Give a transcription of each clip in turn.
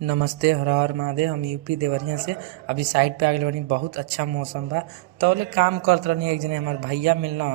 नमस्ते, हर हर महादेव। हम यूपी देवरिया से अभी साइड पे आ गए बानी। बहुत अच्छा मौसम बा। तौले काम करत रहनी, एक जने हमार भैया मिलना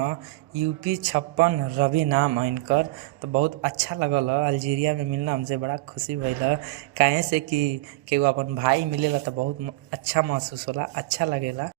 यूपी 56 रवि नाम है इनकर। तो बहुत अच्छा लगल अल्जीरिया में मिलना, हमसे बड़ा खुशी भइल। काहे से कि केहू अपन भाई मिलेला तो बहुत अच्छा महसूस होला, अच्छा लगेला।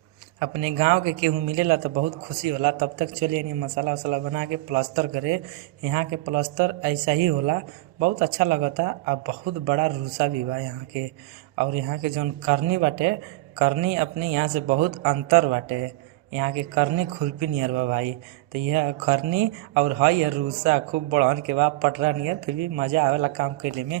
अपने गांव के केहू मिलेला तो बहुत खुशी होला। तब तक चलिए नहीं मसाला वसाला बना के प्लास्टर करे। यहाँ के प्लास्टर ऐसा ही होला, बहुत अच्छा लगता। अब बहुत बड़ा रूसा भी बा यहाँ के। और यहाँ के जौन करनी बाटे, करनी अपने यहाँ से बहुत अंतर बाटे। यहाँ के करनी खुरपी नियर बा भाई। तो यह करनी और हई रूसा खूब बड़हन के बा, पटरा नियर। फिर भी मजा आवेला काम करे में।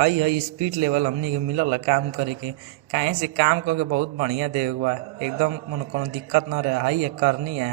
हई स्पीड लेवल हमनी के मिलल काम करे के। काहे से काम करके बहुत बढ़िया देवे बा, एकदम कोनो दिक्कत न रहे। हई करनी है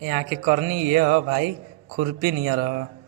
यहाँ के करनी ये है भाई, खुरपी नियर है।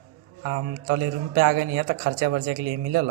हम तले रूम पे आ गए नहीं है तो खर्चा वर्चा के लिए मिलल।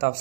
तब